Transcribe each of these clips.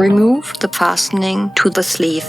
Remove the fastening to the sleeve.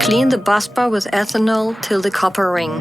Clean the busbar with ethanol till the copper ring.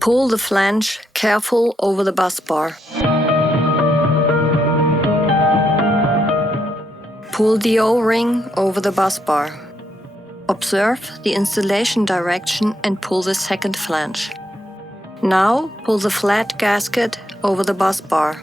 Pull the flange careful over the busbar. Pull the O-ring over the busbar. Observe the installation direction and pull the second flange. Now pull the flat gasket over the busbar.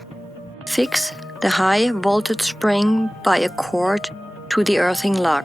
Fix the high voltage spring by a cord to the earthing lug.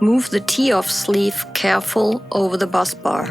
Move the T-off sleeve careful over the busbar.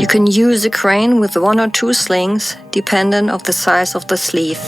You can use a crane with 1 or 2 slings, dependent on the size of the sleeve.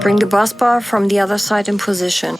Bring the busbar from the other side in position.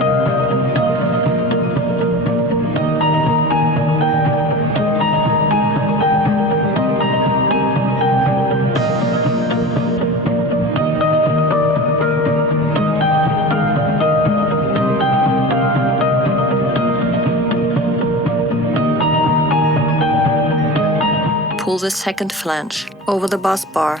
Pull the second flange over the busbar.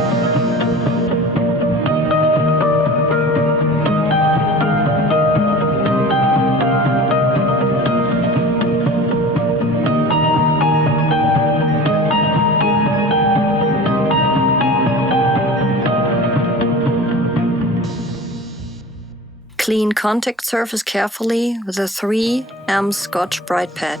Clean contact surface carefully with a 3M Scotch Brite pad.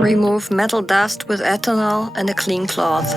Remove metal dust with ethanol and a clean cloth.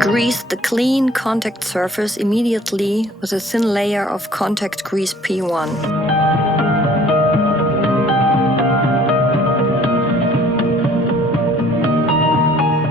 Grease the clean contact surface immediately with a thin layer of contact grease P1.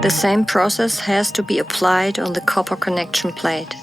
The same process has to be applied on the copper connection plate.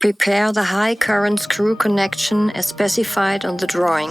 Prepare the high current screw connection as specified on the drawing.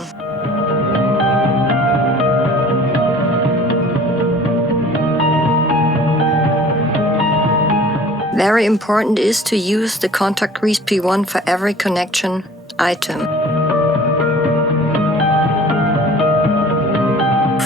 Very important is to use the contact grease P1 for every connection item.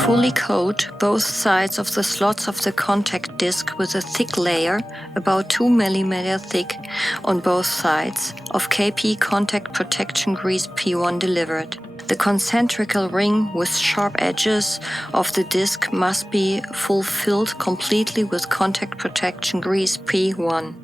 Fully coat both sides of the slots of the contact disc with a thick layer, about 2 mm thick on both sides, of KP contact protection grease P1 delivered. The concentrical ring with sharp edges of the disc must be fulfilled completely with contact protection grease P1.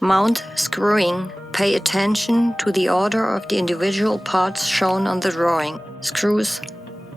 Mount screwing. Pay attention to the order of the individual parts shown on the drawing, screws,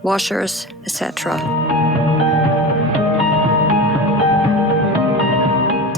washers, etc.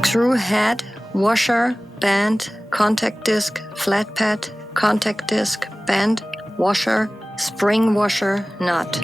Screw head, washer, band, contact disc, flat pad, contact disc, band, washer, spring washer nut.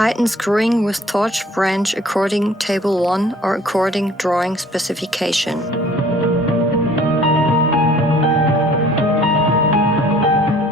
Tighten screwing with torch branch according Table 1 or according drawing specification.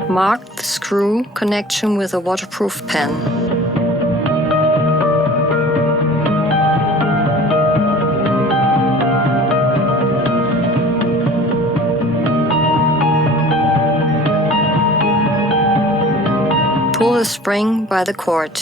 Mark the screw connection with a waterproof pen. Pull the spring by the cord.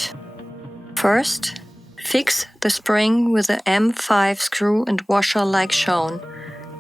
First, fix the spring with an M5 screw and washer like shown,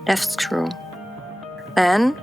left screw. Then,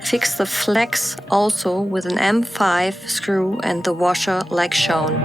fix the flex also with an M5 screw and the washer like shown.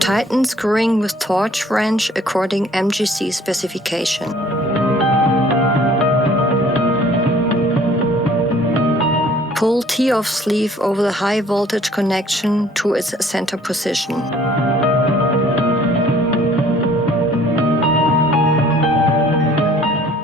Tighten screwing with torch wrench according MGC specification. Pull T-Off sleeve over the high voltage connection to its center position.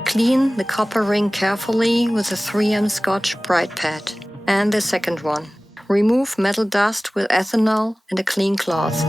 Clean the copper ring carefully with a 3M Scotch Bride Pad. And the second one. Remove metal dust with ethanol and a clean cloth.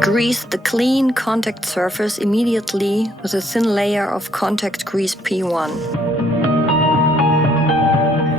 Grease the clean contact surface immediately with a thin layer of contact grease P1.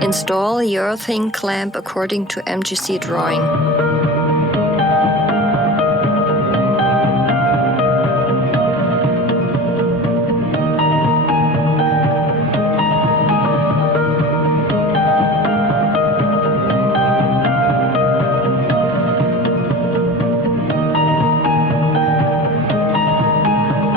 Install the earthing clamp according to MGC drawing.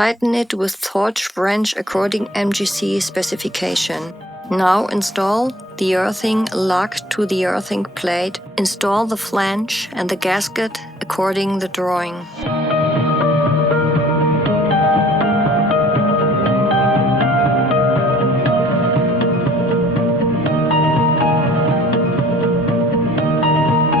Tighten it with torch wrench according MGC specification. Now install the earthing lug to the earthing plate. Install the flange and the gasket according the drawing.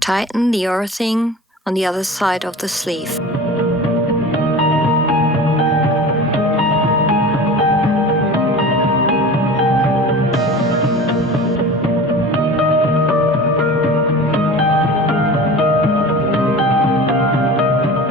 Tighten the earthing on the other side of the sleeve.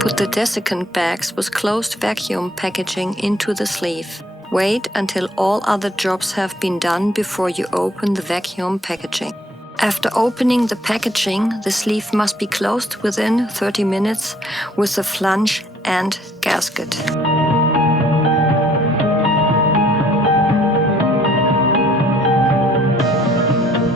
Put the desiccant bags with closed vacuum packaging into the sleeve. Wait until all other jobs have been done before you open the vacuum packaging. After opening the packaging, the sleeve must be closed within 30 minutes with the flange and gasket.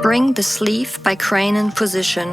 Bring the sleeve by crane in position.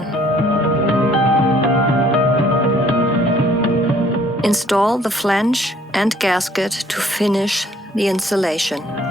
Install the flange and gasket to finish the installation.